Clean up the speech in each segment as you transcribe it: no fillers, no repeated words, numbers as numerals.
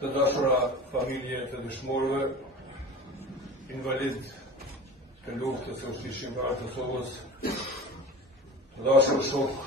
Të dashura familje të dëshmorëve, invalid të luftës së Ushtrisë Shqiptare të Kosovës, të dashur shok,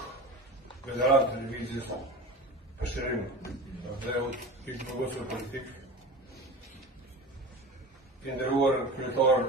veteran të lëvizjes Peshqerim, dheut ish burgosur politik, të nderuar kryetar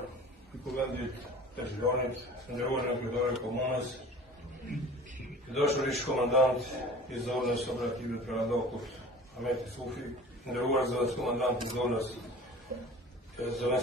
i Kuvendit të Zhilonit, të nderuar kryetar i Komunës, të dashur ish komandant i zonës operative të Radokut, Ahmet Isufi, të nderuar zonës komandant i zonës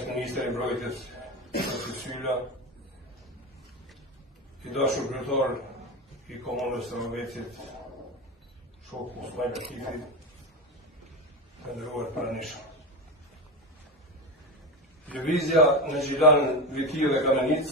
ministri i mbrojtjes Sylla, të dashur kryetar i Komunës së Rovecit, shok Osmaj Latifi, të nderuar pranishëm. Lëvizja në Gjilan, Viti dhe Kamenic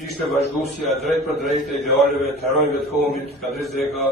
ishte vazhduesja drejt për drejt e idealeve të heronjve të kombit Kadri Zeka,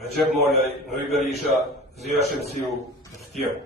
Recep Molaj, Nuri Berisha, Zia Shemsiu e të tjerë.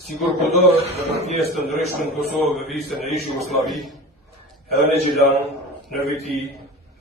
Sigur kudo dhe për pjesë të ndryshme në Kosovë dhe viste në ish Jugosllavi, edhe në Gjilan, në Viti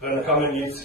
dhe në Kamenic,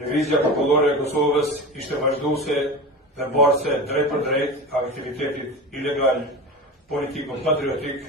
lëvizja popullore e Kosovës ishte vazhduese dhe barse drejt për drejt aktivitetit ilegal, politiko-patriotik,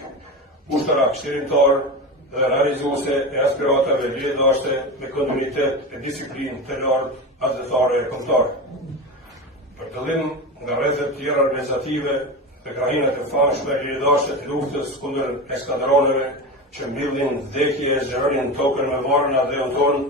ushtarak shtirimtar dhe realizuese e aspiratave lidhashte me kontinuitet e disiplinë të lartë adhetare e kombëtare. Për qëllim nga rrethet tjera organizative dhe krahinat e famshme lidhashte të luftës kundër eskadroneve që mbillin vdekje e zgjeronin tokën me varëna dhe tonë,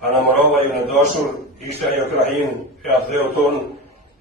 Ana Morava ju në dashur ishte ajo krahin e atë tonë,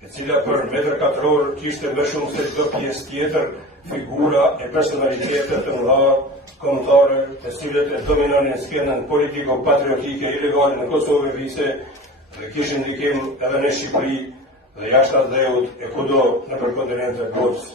e cila për metër katror kishte më shumë se çdo pjesë tjetër figura e personalitetet të mëdha kombëtare, të cilët e dominonin skenën politiko-patriotike ilegale në Kosovë vise dhe kishin ndikim edhe në Shqipëri dhe jashtë atë dheut e kudo nëpër kontinentin botës.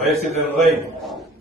Vësit e mëdhenj,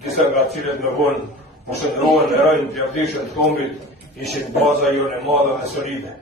disa nga cilët më vonë u shndruan në rojnë pjardishën të kombit, ishin baza jonë e madhe dhe solide,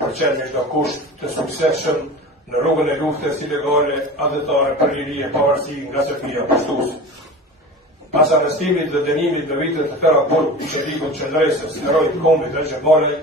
për qenë me çdo kusht të suksesshëm në rrugën e luftës ilegale, adhetare për liri e pavarësi nga Sofia pushtuese. Pas arrestimit dhe dënimit në vitet të tëra burg të ligut qendresës heroj të kombit Recep Molaj,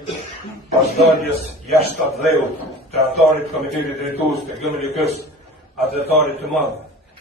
pas daljes jashtë atë dheut të anëtarit Komitetit Drejtues të GMLK-s, adhetarit të madh,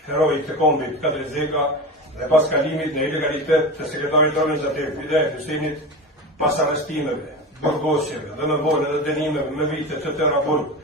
heroj të kombit Kadri Zeka, dhe pas kalimit në ilegalitet të sekretarit organizativ Hidayet Husinit, pas arrestimeve, burgosjeve dhe më vonë edhe dënimeve me vite të tëra burg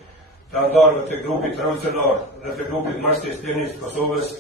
të anëtarëve të grupit revolucionar dhe të grupit marksist-leninist të Kosovës,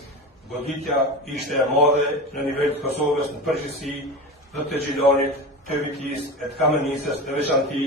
goditja ishte e madhe në nivel të Kosovës në përgjithësi dhe të Gjilanit, të Vitis, e të Kamenicës në veçanti,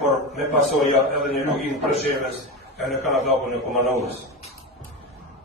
por me pasoja edhe në Lugin Preshevës e në Kanadapën e Kumanovës.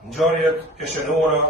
Ngjarjet e shënuara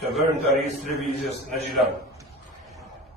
të vërëntarisë të lëvizjes në Gjilan.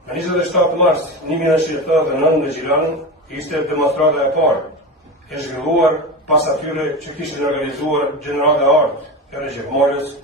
Në 27 mars 1989 në Gjilan ishte demonstrata e parë, e zhvilluar pas atyre që kishin organizuar Gjenerale Art e Recep Molës,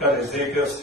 Kadri Zekës,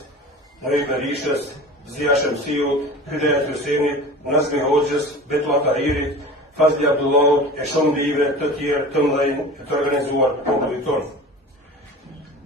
Nuri Berishës, Zia Shemsiut, Hidayet Husinit, Nazmi Hoxhës, Betullah Tahririt, Fazli Abdullahut e shumë bive të tjerë të mëdhenj e të organizuar popullit tonë.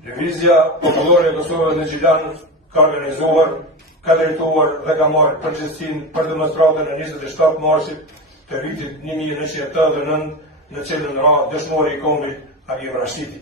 Lëvizja popullore e Kosovës në Gjilan ka organizuar, ka drejtuar dhe ka marrë përgjegjësinë për demonstratën e 27 marsit të vitit 1989 në cilën ra dëshmori i kombit Agim Rashidi.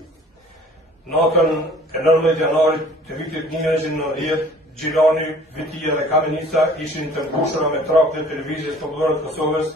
Natën e 19 janarit të vitit 1990, Gjilani, Vitia dhe Kamenica ishin të mbushura me trakte të lëvizjes popullore të Kosovës,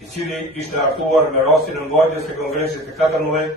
i cili ishte hartuar me rastin e mbajtjes së Kongresit të 14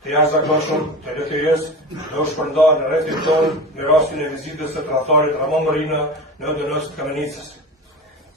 të jashtëzakonshëm të LTI-s dhe u shpërndar në rrethin tonë me rastin e vizitës së tradhtarit Ramon Morina në DNS të Kamenicës.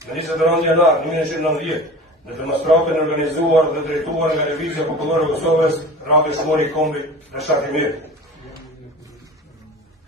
Në 29 janar 1990, në demonstratën organizuar dhe drejtuar nga lëvizja popullore e Kosovës, ra dëshmori i kombit Reshad Imiri.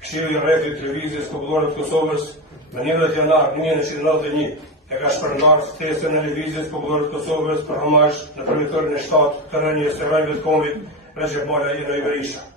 Këshilli i rrethit të lëvizjes popullore të Kosovës në 11 janar 1991 e ka shpërndar ftesën e lëvizjes popullore të Kosovës për hamazh në përmitorin e shtatë të rënies së herojve të kombit Recep Molaj e Nuri Berisha.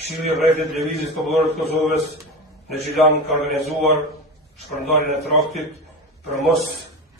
Këshilli i rrethit të lëvizjes popullore të Kosovës në Gjilan ka organizuar shpërndarjen e traktit për mos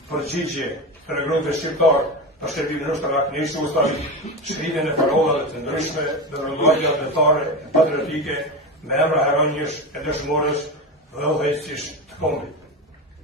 përgjigje për grupeve shqiptar për shërbimin ushtarak në ish Jugosllavi, shkrimin e parollave të ndryshme dhe rrugëllatje adhetare e patriotike me emra heronjësh e dëshmorësh dhe udhëheqësish të kombit.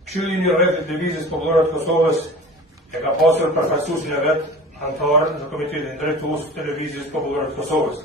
Këshilli i rrethit të lëvizjes popullore të Kosovës e ka pasur përfaqësuesin e vet antar në Komitetin Drejtues të Lëvizjes Popullore të Kosovës,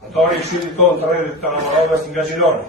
Antari i Këshillit tonë të Rrjedhit të Anamarovës nga Gjilani,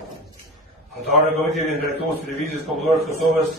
antarë në Komitetën Drejtues të Lëvizjes Popullore të Kosovës,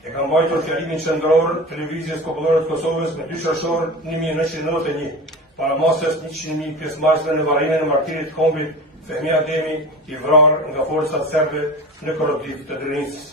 e ka mbajtur fjalimin qendror të Lëvizjes Popullore të Kosovës në 2 qershor 1991, para masës 100.000 pjesëmarrësve në varrimin e martirit kombit Fehmi Ademi, i vrarë nga forcat serbe në korruptiv të Drenicës.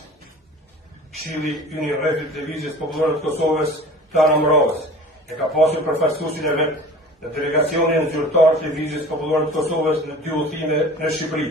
Këshilli ynë i Rrethit të Lëvizjes Popullore të Kosovës të Anamarovës e ka pasur përfaqësuesin e vet në delegacionin zyrtar të Lëvizjes Popullore të Kosovës në 2 udhëtime në Shqipëri.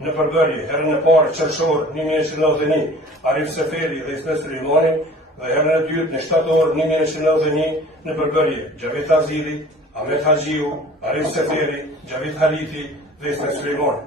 Në përbërje, herën e parë qershor 1991, Arif Seferi dhe Ismet Sulejmani, dhe herën e dytë në shtator 1991 në përbërje, Xhavet Azili, Ahmet Haxhiu, Arif Seferi, Xhavet Haliti dhe Ismet Sulejmani.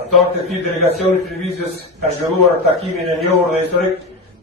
Antarët e këtij delegacioni të Lëvizjes ka zhvilluar takimin e njohur dhe historik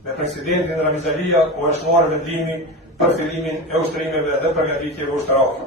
me presidentin Ramiz Alia, ku është marrë vendimi për fillimin e ushtrimeve dhe përgatitjeve ushtarake.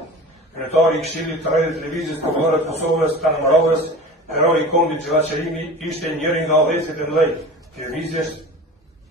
Kryetari i Këshillit të Rrjedhit të Lëvizjes Popullore të Kosovës të Anamarovës, heroi i kombit Xhevat Qerimi, ishte njëri nga udhëheqësit e mëdhenj të lëvizjes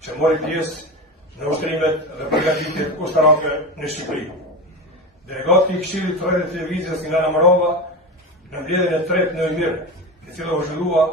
që mori pjesë në ushtrimet dhe përgatitjet ushtarake në Shqipëri. Delegati i Këshillit të Rrjedhit të Lëvizjes nga Anamarova në mbledhjen e tretë në Ymir, e cila u zhvillua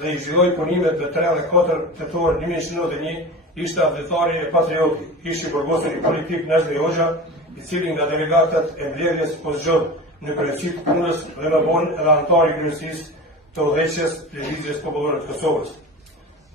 dhe i zhvilloi punimet në 3 dhe 4 tetor 1991, ishte adhetari e patrioti, ishi burgosuri politik Nazmi Hoxha, i cili nga delegatët e mbledhjes u zgjodh në kryqëzit punës dhe më vonë edhe antari i kryqëzisë të udhëheqjes të Lëvizjes Popullore të Kosovës.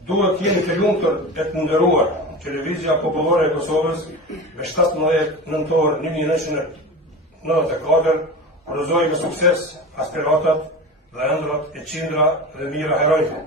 Duhet të jeni të lumtur e të nderuar që Lëvizja Popullore e Kosovës me 17 nëntor 1994 urozoi me sukses aspiratat dhe ëndrat e qindra dhe mira herojve,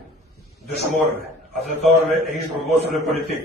dëshmorëve, atletarëve e ish burgosurve politik,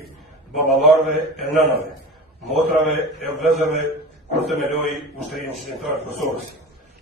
baballarëve e nënave, motrave e vëllezërve kur themeloi ushtrinë shqiptare të Kosovës.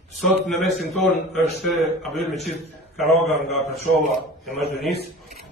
Sot në mesin tonë është Abdul Meçit Karaga nga Preshova e Maqedonisë,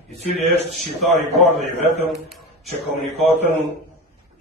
i cili është shqiptar i parë dhe i vetëm që komunikatën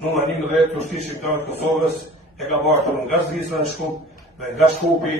numër 11 të ushtrisë shqiptare të Kosovës e ka bartur nga Zvicra në Shkup dhe nga Shkupi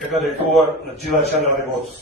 e ka drejtuar në të gjitha qendrat e botës.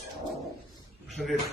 Përshëndetje.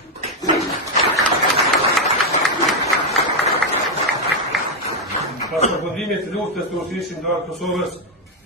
Pas përfundimit të luftës të ushtrisë shqiptare të Kosovës,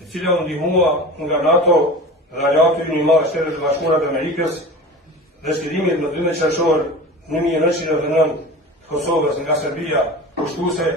e cila u ndihmua nga NATO dhe aleati ynë i madh Shtetet e Bashkuara të Amerikës, dhe shkëdimit në 12 qershor 1999 të Kosovës nga Serbia pushtuese,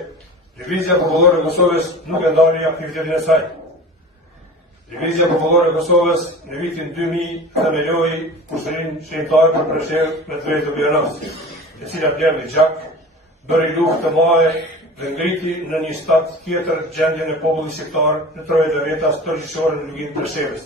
Lëvizja Popullore e Kosovës nuk e ndali aktivitetin e saj. Lëvizja Popullore e Kosovës në vitin 2000 themeloi ushtrinë shqiptare për Preshevë me drejtë të Biranovës, e cila derdhi gjak, bëri luftë të mëdha dhe ngriti në një stat tjetër gjendjen e popullit shqiptar në trojet e veta stërgjithësore në luginë të Preshevës.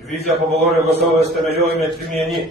Lëvizja Popullore e Kosovës themeloi me 2001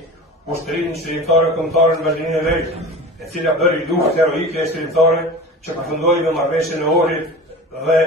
ushtrinë shqiptare kombëtare në Berlinin e Veriut, e cila bëri luftë heroike e shqiptare që përfundoi me marrëveshjen e Ohrit dhe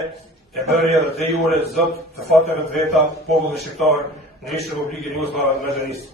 e bëri edhe de jure zot të fateve të veta popullit shqiptar në ish Republikën Jugoslave të Maqedonisë.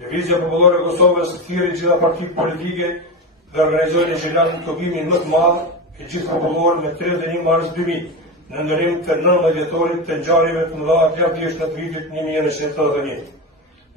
Lëvizja Popullore e Kosovës thirrri gjitha partitë politike dhe organizoi në Gjilan tokimin më të madh e gjithë popullor me 31 mars 2000 në ndërim të 19 dhjetorit të ngjarjeve të mëdha të jashtëligjshme të vitit 1971.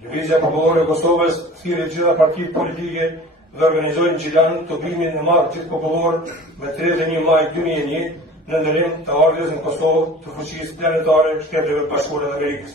Lëvizja Popullore e Kosovës thirrri gjitha partitë politike dhe organizoi në Gjilan tokimin e madh gjithë popullor me 31 maj 2001 në ndërim të ardhjes në Kosovë të fuqisë planetare Shteteve Bashkuara të Amerikës.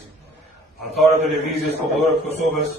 Antarët e Lëvizjes Popullore të Kosovës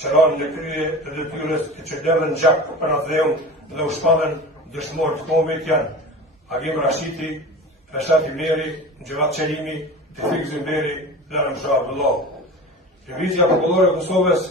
qëranë në krye të detyrës e që derdhen gjak për atë dhe u shpallën dëshmorë të kombit janë Agim Rashiti, Reshat Imeri, Xhevat Qerimi, Tefik Zymberi dhe Ramsha Abdullah. Lëvizja Popullore e Kosovës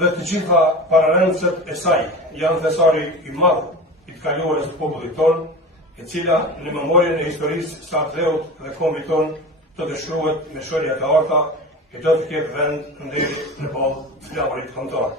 dhe të gjitha pararendësët e saj janë thesari i madh i të kaluarës të popullit tonë, e cila në memorien e historisë së atëdheut dhe kombit tonë të dëshkruhet me shërja të arta e do të ketë vend nderi në ballë të flamurit kombëtar.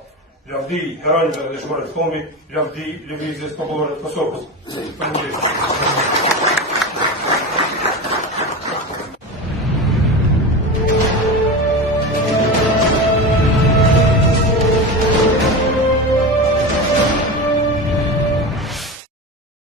Lavdi heronjve dhe dëshmorët të kombit, lavdi Lëvizjes Popullore të Kosovës.